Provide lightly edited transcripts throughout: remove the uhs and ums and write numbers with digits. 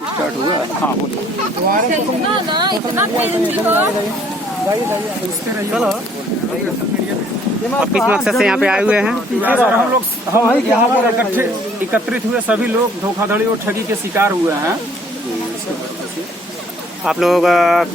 Start हुआ। हाँ बोलिए। आप किस मकसद से यहाँ पे आए हुए हैं? हम यहाँ पर एकत्रित हुए सभी लोग धोखाधड़ी और ठगी के शिकार हुए हैं। आप लोग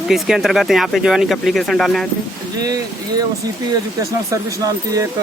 किसके अंतर्गत यहाँ पे ज्वाइनिंग एप्लीकेशन डालने आए थे? जी ये ओसीपी एजुकेशनल सर्विस नाम की एक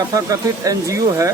कथित एनजीओ है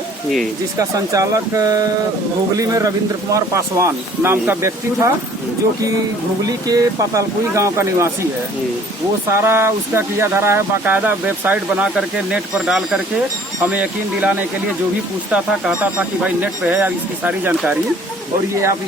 जिसका संचालक घुगली में रविंद्र कुमार पासवान नाम का व्यक्ति था, जो कि घुगली के पातालपुरी गांव का निवासी है। वो सारा उसका किया धरा है, बाकायदा वेबसाइट बना करके नेट पर डाल करके हमें यकीन दिलाने के लिए जो भी पूछता था कहता था कि भाई नेट पे है आप इसकी सारी जानकारी, और ये आप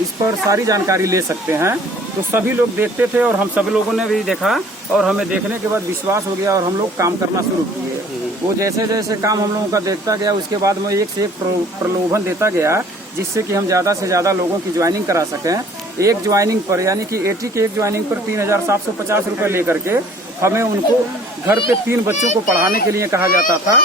इस पर सारी जानकारी ले सकते हैं। तो सभी लोग देखते थे और हम सब लोगों ने भी देखा और हमें देखने के बाद विश्वास हो गया और हम लोग काम करना शुरू किए। वो जैसे जैसे काम हम लोगों का देखता गया उसके बाद में एक से एक प्रलोभन देता गया, जिससे कि हम ज्यादा से ज्यादा लोगों की ज्वाइनिंग करा सकें। एक ज्वाइनिंग पर यानी कि 80 के एक ज्वाइनिंग पर 3,750 रुपये लेकर के हमें उनको घर पे 3 बच्चों को पढ़ाने के लिए कहा जाता था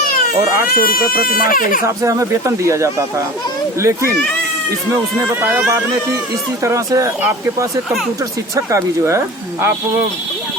और 800 रुपये प्रति माह के हिसाब से हमें वेतन दिया जाता था। लेकिन इसमें उसने बताया बाद में कि इसी तरह से आपके पास एक कंप्यूटर शिक्षक का भी जो है, आप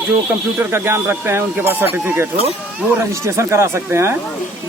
जो कंप्यूटर का ज्ञान रखते हैं उनके पास सर्टिफिकेट हो वो रजिस्ट्रेशन करा सकते हैं,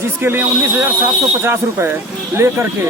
जिसके लिए 19,750 रुपये ले करके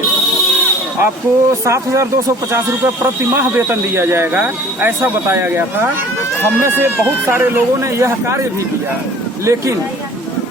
आपको 7,250 रुपये प्रति माह वेतन दिया जाएगा, ऐसा बताया गया था। हम में से बहुत सारे लोगों ने यह कार्य भी किया, लेकिन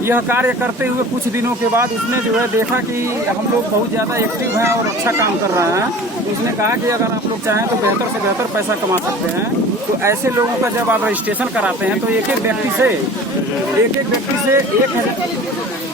यह कार्य करते हुए कुछ दिनों के बाद उसने जो है देखा कि हम लोग बहुत ज़्यादा एक्टिव हैं और अच्छा काम कर रहे हैं। तो उसने कहा कि अगर आप लोग चाहें तो बेहतर से बेहतर पैसा कमा सकते हैं। तो ऐसे लोगों का जब आप रजिस्ट्रेशन कराते हैं तो एक एक व्यक्ति से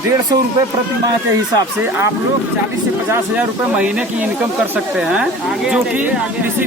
1,150 रुपये प्रति माह के हिसाब से आप लोग 40 से 50 हजार रुपये महीने की इनकम कर सकते हैं, जो कि किसी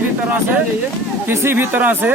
भी तरह से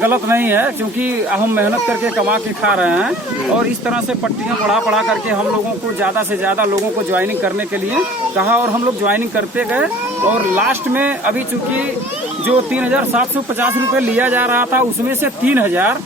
गलत नहीं है, क्योंकि हम मेहनत करके कमा के खा रहे हैं। और इस तरह से पट्टियां पढ़ा करके हम लोगों को ज्यादा से ज्यादा लोगों को ज्वाइनिंग करने के लिए कहा और हम लोग ज्वाइनिंग करते गए। और लास्ट में अभी चूंकि जो 3,750 रुपये लिया जा रहा था उसमें से 3,000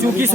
चूंकि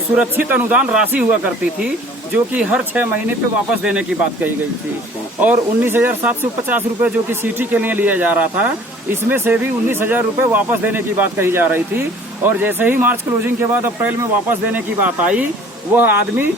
सुरक्षित अनुदान राशि हुआ करती थी, जो कि हर 6 महीने पे वापस देने की बात कही गई थी, और 19,750 रुपये जो कि सिटी के लिए लिया जा रहा था, इसमें से भी 19,000 रुपये वापस देने की बात कही जा रही थी। और जैसे ही मार्च क्लोजिंग के बाद अप्रैल में वापस देने की बात आई, वह आदमी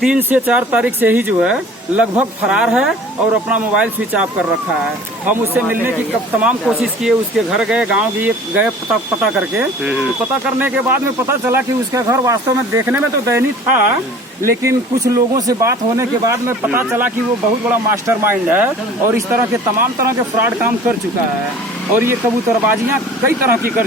3 से 4 तारीख से ही जो है लगभग फरार है और अपना मोबाइल स्विच ऑफ कर रखा है। हम उससे मिलने की तमाम कोशिश किए, उसके घर गए, गांव गए पता करके। तो पता करने के बाद में पता चला कि उसका घर वास्तव में देखने में तो दयनीय था, लेकिन कुछ लोगों से बात होने के बाद में पता चला कि वो बहुत बड़ा मास्टरमाइंड है और इस तरह के तमाम तरह के फ्रॉड काम कर चुका है। और ये कबूतरबाजियां कई तरह की कर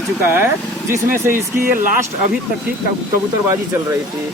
चुका है, जिसमें से इसकी ये लास्ट अभी तक की कबूतरबाजी चल रही थी।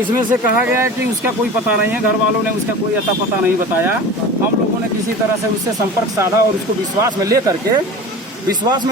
इसमें से कहा गया है कि उसका कोई पता नहीं है, घर वालों ने उसका कोई अता पता नहीं बताया। हम लोगों ने किसी तरह से उससे संपर्क साधा और उसको विश्वास में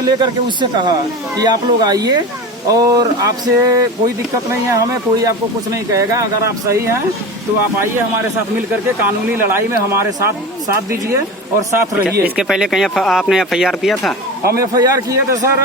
लेकर के उससे कहा कि आप लोग आइए और आपसे कोई दिक्कत नहीं है, हमें कोई आपको कुछ नहीं कहेगा। अगर आप सही हैं तो आप आइए हमारे साथ मिल करके कानूनी लड़ाई में हमारे साथ दीजिए और साथ रहिए। इसके पहले कहीं आपने FIR किया था? हम FIR किए थे सर,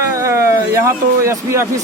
यहाँ तो SP ऑफिस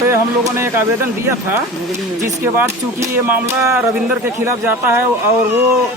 पे हम लोगों ने एक आवेदन दिया था, जिसके बाद चूंकि ये मामला रविंदर के खिलाफ जाता है और वो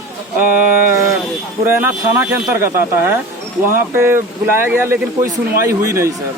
पुरैना थाना के अंतर्गत आता है, वहाँ पे बुलाया गया लेकिन कोई सुनवाई हुई नहीं सर।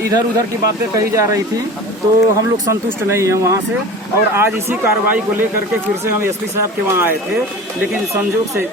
इधर उधर की बातें कही जा रही थी, तो हम लोग संतुष्ट नहीं हैं वहाँ से। और आज इसी कार्रवाई को लेकर के फिर से हम SP साहब के वहाँ आए थे, लेकिन संजोग से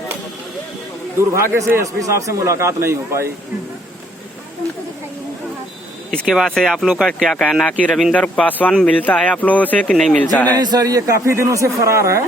दुर्भाग्य से SP साहब से मुलाकात नहीं हो पाई। इसके बाद से आप लोग का क्या कहना कि रविंदर पासवान मिलता है आप लोगों से कि नहीं मिलता है? नहीं सर, ये काफी दिनों से फरार है,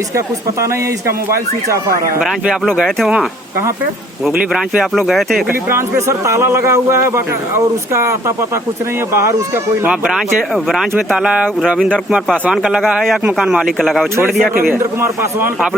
इसका कुछ पता नहीं है, इसका मोबाइल स्विच ऑफ आ रहा है। ब्रांच पे आप लोग गए थे वहाँ? कहाँ पे? घुगली ब्रांच पे आप लोग गए थे? घुगली ब्रांच पे सर ताला लगा हुआ है और उसका अता पता कुछ नहीं है, बाहर उसका कोई। वहाँ ब्रांच में ताला रविंदर कुमार पासवान का लगा है या मकान मालिक का लगा हो? छोड़ दिया कि रविंदर कुमार पासवान आप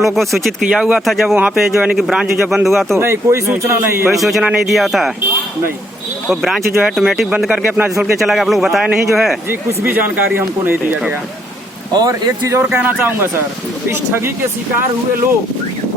लोग को सूचित किया हुआ था जब वहाँ पे जो है कि ब्रांच जब बंद हुआ? तो नहीं, कोई सूचना नहीं दिया था। नहीं, तो ब्रांच जो है ऑटोमेटिक बंद करके अपना छोड़ के चला गया, आप लोग बताया नहीं जो है? जी, कुछ भी जानकारी हमको नहीं दिया गया। और एक चीज और कहना चाहूंगा सर, इस ठगी के शिकार हुए लोग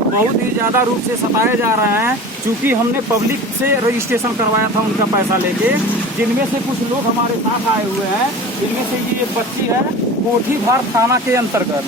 बहुत ही ज्यादा रूप से सताए जा रहे हैं, क्योंकि हमने पब्लिक से रजिस्ट्रेशन करवाया था उनका पैसा लेके, जिनमें से कुछ लोग हमारे साथ आए हुए हैं। इनमें से ये एक बच्ची है कोठी भार थाना के अंतर्गत,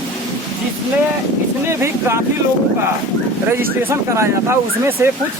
इसने भी काफी लोगों का रजिस्ट्रेशन कराया था। उसमें से कुछ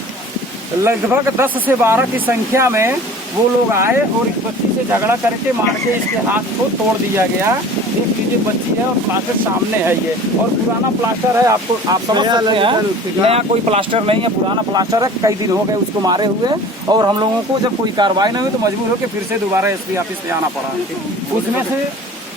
लगभग 10 से 12 की संख्या में वो लोग आए और इस बच्ची से झगड़ा करके मार के इसके हाथ को तोड़ दिया गया। देख लीजिए बच्ची है और प्लास्टर सामने है ये, और पुराना प्लास्टर है। आप समझ सकते हैं, नया कोई प्लास्टर नहीं है, पुराना प्लास्टर है। कई दिन हो गए उसको मारे हुए, और हम लोगों को जब कोई कार्रवाई नहीं हुई तो मजबूर होकर फिर से दोबारा एसपी ऑफिस में आना पड़ा।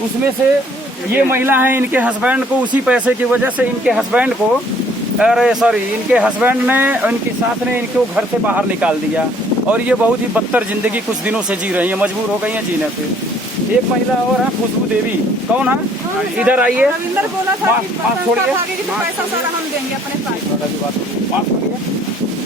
उसमें से ये महिला है, इनके हस्बैंड को उसी पैसे की वजह से इनके हस्बैंड ने इनके साथ ने इनको घर से बाहर निकाल दिया, और ये बहुत ही बदतर जिंदगी कुछ दिनों से जी रही है, मजबूर हो गई है जीने पे। एक महिला और है खुशबू देवी। कौन है? इधर आइए,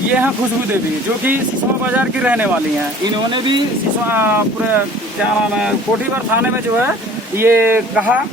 ये है खुशबू देवी, जो कि सिसवा बाजार की रहने वाली हैं। इन्होंने भी पूरे क्या नाम है कोटीवर थाने में जो है ये कहा,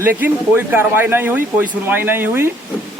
लेकिन कोई कार्रवाई नहीं हुई, कोई सुनवाई नहीं हुई।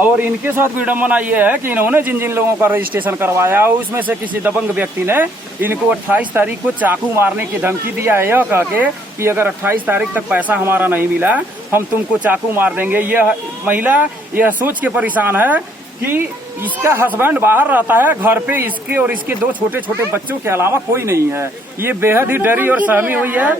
और इनके साथ विडम्बना ये है कि इन्होंने जिन जिन लोगों का रजिस्ट्रेशन करवाया उसमें से किसी दबंग व्यक्ति ने इनको 28 तारीख को चाकू मारने की धमकी दिया है, यह कह के कि अगर 28 तारीख तक पैसा हमारा नहीं मिला हम तुमको चाकू मार देंगे। यह महिला यह सोच के परेशान है कि इसका हस्बैंड बाहर रहता है, घर पे इसके और इसके 2 छोटे छोटे बच्चों के अलावा कोई नहीं है। ये बेहद ही डरी और सहमी हुई है।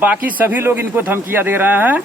बाकी सभी लोग इनको धमकियां दे रहे हैं।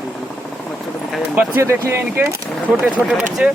बच्चे देखिए इनके, छोटे छोटे बच्चे,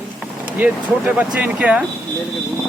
ये छोटे बच्चे इनके हैं।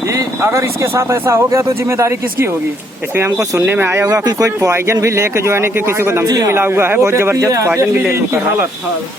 ये अगर इसके साथ ऐसा हो गया तो जिम्मेदारी किसकी होगी? इसमें हमको सुनने में आया होगा कि कोई पॉइजन भी लेके जो है कि किसी को धमकी मिला हुआ है, बहुत जबरदस्त पॉइजन भी लेके।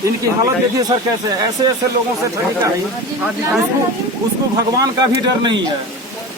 इनकी हालत देखिए सर, कैसे ऐसे लोगों से ठगी का उसको भगवान का भी डर नहीं है।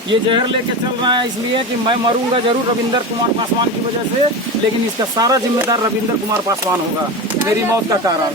ये जहर लेके चल रहा है इसलिए कि मैं मरूंगा जरूर रविंदर कुमार पासवान की वजह से, लेकिन इसका सारा जिम्मेदार रविंदर कुमार पासवान होगा, मेरी मौत का कारण।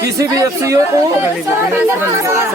किसी भी एफसीओ को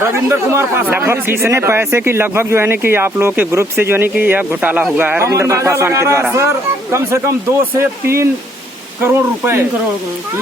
रविंदर कुमार पासवान लगभग किसने पैसे की लगभग जो है कि आप लोगों के ग्रुप से जो है कि यह घोटाला हुआ है रविंदर कुमार पासवान के द्वारा? सर कम से कम 2 से 3 करोड़ रुपए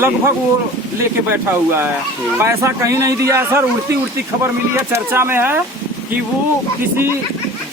लगभग वो लेके बैठा हुआ है। पैसा कहीं नहीं दिया है सर। उड़ती खबर मिली है, चर्चा में है कि वो किसी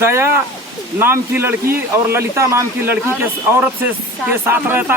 दया नाम की लड़की और ललिता नाम की लड़की के औरत के साथ रहता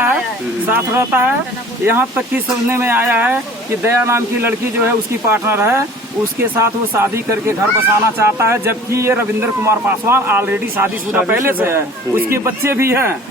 है। यहाँ तक कि सुनने में आया है कि दया नाम की लड़की जो है उसकी पार्टनर है, उसके साथ वो शादी करके घर बसाना चाहता है, जबकि ये रविंदर कुमार पासवान ऑलरेडी शादीशुदा पहले से है, उसके बच्चे भी हैं।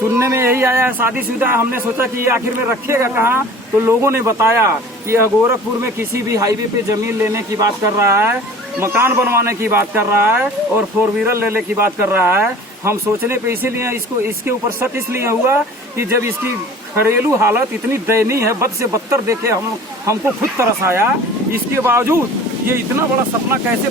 सुनने में यही आया है शादीशुदा। हमने सोचा कि ये आखिर में रखेगा कहाँ, तो लोगों ने बताया कि यह गोरखपुर में किसी भी हाईवे पे जमीन लेने की बात कर रहा है, मकान बनवाने की बात कर रहा है और 4 व्हीलर लेने की बात कर रहा है। हम सोचने पे इसीलिए इसके ऊपर शक इसलिए हुआ कि जब इसकी घरेलू हालत इतनी दयनीय है, बद से बदतर देखे हमको खुद तरस आया। इसके बावजूद ये इतना बड़ा सपना कैसे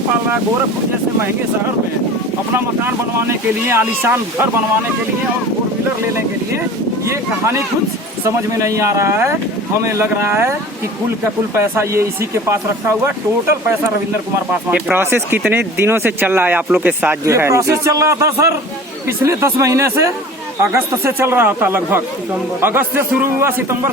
पाल रहा है गोरखपुर जैसे महंगे शहर में अपना मकान बनवाने के लिए, आलीशान घर बनवाने के लिए और 4 व्हीलर लेने के लिए। ये कहानी कुछ समझ में नहीं आ रहा है। हमें लग रहा है कि कुल का कुल पैसा ये इसी के पास रखा हुआ, टोटल पैसा रविंदर कुमार पासवान। ये प्रोसेस कितने दिनों से चल रहा है आप लोग के साथ जो है? प्रोसेस चल रहा था सर पिछले 10 महीने से, अगस्त से चल रहा था लगभग। अगस्त से शुरू हुआ, सितंबर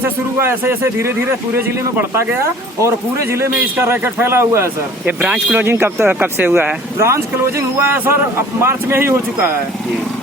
से शुरू हुआ, ऐसे ऐसे धीरे धीरे पूरे जिले में बढ़ता गया और पूरे जिले में इसका रैकेट फैला हुआ है सर। ये ब्रांच क्लोजिंग कब से हुआ है? ब्रांच क्लोजिंग हुआ है सर अब मार्च में ही हो चुका है,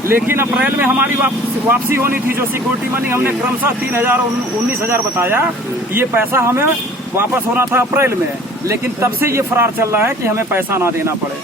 लेकिन अप्रैल में हमारी वापसी होनी थी। जो सिक्योरिटी मनी हमने क्रमशः 3,000 और 19,000 बताया, ये पैसा हमें वापस होना था अप्रैल में, लेकिन तब से ये फरार चल रहा है कि हमें पैसा ना देना पड़े।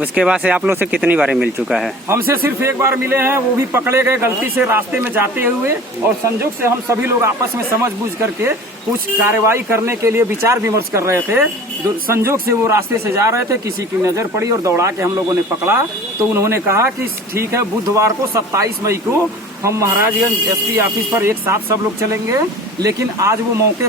उसके बाद से आप लोग से कितनी बार मिल चुका है? हमसे सिर्फ एक बार मिले हैं, वो भी पकड़े गए गलती से रास्ते में जाते हुए, और संजोग से हम सभी लोग आपस में समझ बूझ करके कुछ कार्रवाई करने के लिए विचार विमर्श कर रहे थे। संजोग से वो रास्ते से जा रहे थे, किसी की नजर पड़ी और दौड़ा के हम लोगों ने पकड़ा। तो उन्होंने कहा कि ठीक है, बुधवार को 27 मई को हम महाराजगंज एसपी ऑफिस पर एक साथ सब लोग चलेंगे, लेकिन आज वो मौके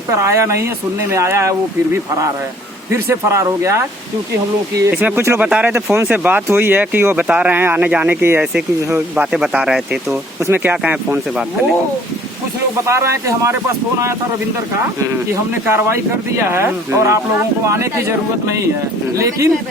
पर आया नहीं है। सुनने में आया है वो फिर भी फरार है, फिर से फरार हो गया है, क्योंकि हम लोग की इसमें कुछ लोग बता रहे थे फोन से बात हुई है कि वो बता रहे हैं आने जाने की ऐसे की बातें बता रहे थे, तो उसमें क्या कहें फोन से बात करने को? कुछ लोग बता रहे हैं कि हमारे पास फोन आया था रविंदर का कि हमने कार्रवाई कर दिया है और आप लोगों को आने की जरूरत नहीं है,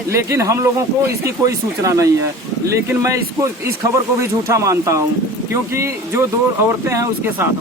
लेकिन हम लोगों को इसकी कोई सूचना नहीं है। लेकिन मैं इस खबर को भी झूठा मानता हूँ, क्योंकि जो 2 औरतें हैं उसके साथ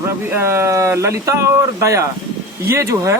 ललिता और दया, ये जो है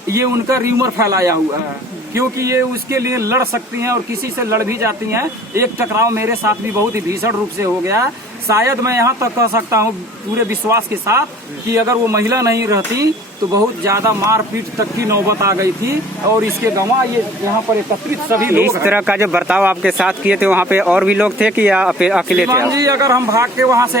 ये उनका र्यूमर फैलाया हुआ है, क्योंकि ये उसके लिए लड़ सकती हैं और किसी से लड़ भी जाती हैं। एक टकराव मेरे साथ भी बहुत ही भीषण रूप से हो गया। शायद मैं यहाँ तक कह सकता हूँ पूरे विश्वास के साथ कि अगर वो महिला नहीं रहती तो बहुत ज्यादा मारपीट तक की नौबत आ गई थी और इसके गवाह ये यहाँ पर एकत्रित सभी लोग इस तरह का जो बर्ताव आपके साथ किए थे वहाँ पे और भी लोग थे कि या अकेले थे श्रीमान आप? जी, अगर हम भाग के वहाँ से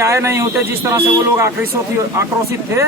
आए नहीं होते, जिस तरह से वो लोग आक्रोशित थे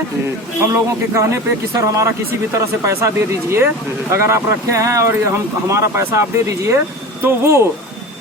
हम लोगों के कहने पे कि सर हमारा किसी भी तरह से पैसा दे दीजिए, अगर आप रखे हैं और हमारा पैसा आप दे दीजिए, तो वो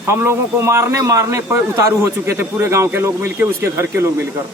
हम लोगों को मारने पर उतारू हो चुके थे, पूरे गांव के लोग मिलके, उसके घर के लोग मिलकर।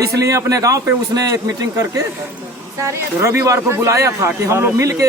इसलिए अपने गांव पे उसने एक मीटिंग करके रविवार को बुलाया था कि हम लोग मिल के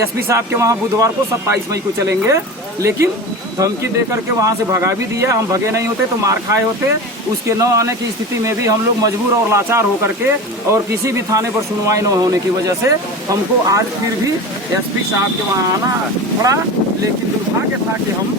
एसपी साहब के वहाँ बुधवार को 27 मई को चलेंगे, लेकिन धमकी दे करके वहाँ से भगा भी दिया। हम भगे नहीं होते तो मार खाए होते। उसके न आने की स्थिति में भी हम लोग मजबूर और लाचार होकर के और किसी भी थाने पर सुनवाई न होने की वजह से हमको आज फिर भी एसपी साहब के वहाँ आना पड़ा, लेकिन दुर्भाग्य था कि हम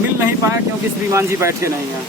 मिल नहीं पाए क्योंकि श्रीमान जी बैठे नहीं हैं।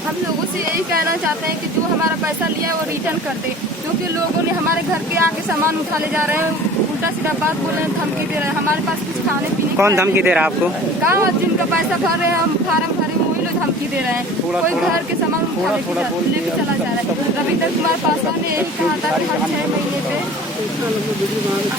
हम लोगों से यही कहना चाहते हैं कि जो हमारा पैसा लिया है वो रिटर्न कर दे, क्योंकि लोगों ने हमारे घर के आके सामान उठा ले जा रहे हैं, उल्टा सीधा बात बोल रहे हैं, धमकी दे रहे हैं। हमारे पास कुछ खाने पीने कौन धमकी दे रहा है आपको? गाँव जिनका पैसा भर रहे हैं, हम फार्म भरे वही लोग धमकी दे रहे हैं। कोई घर के सामान उठा लेके चला जा रहा है। रविंद्र कुमार पासवान ने यही कहा था कि हर 6 महीने पे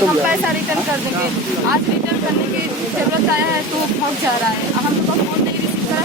हम पैसा रिटर्न कर देंगे। आज रिटर्न करने की जरूरत आया है तो भाग जा रहा है। हम लोग का फोन नहीं रिसीव करा,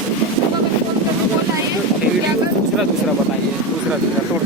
फोन करके बोल रहा है दूसरा बताइए, दूसरा तोड़।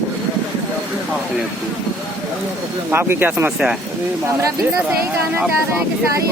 आपकी क्या समस्या है? हम रविंद्र से यही कहना चाह रहे हैं कि सारी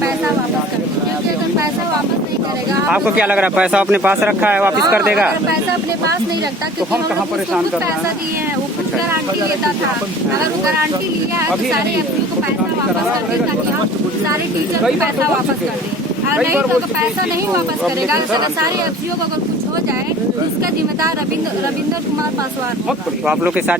पैसा वापस करें, क्योंकि अगर पैसा वापस नहीं करेगा। आपको क्या लग रहा है पैसा अपने पास रखा है, वापस कर देगा? अगर पैसा अपने पास नहीं रखता, क्योंकि हम लोग उसको खुद पैसा दिए हैं, वो खुद गारंटी लेता था। अगर वो गारंटी लिया है तो सारे एफपीओ को पैसा वापस कर दे, ताकि हम सारे टीचर को पैसा वापस कर दें। और नहीं तो अगर पैसा नहीं वापस करेगा, अगर सारे एफपीओ को अगर कुछ हो जाए तो इसका जिम्मेदार रविंद्र कुमार पासवान। तो आप लोग के साथ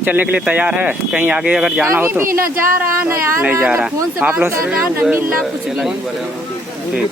चलने के लिए तैयार है? कहीं आगे अगर जाना हो तो? न जा रहा, न आ रहा, फोन से बात कर रहा, न मिल रहा, कुछ नहीं।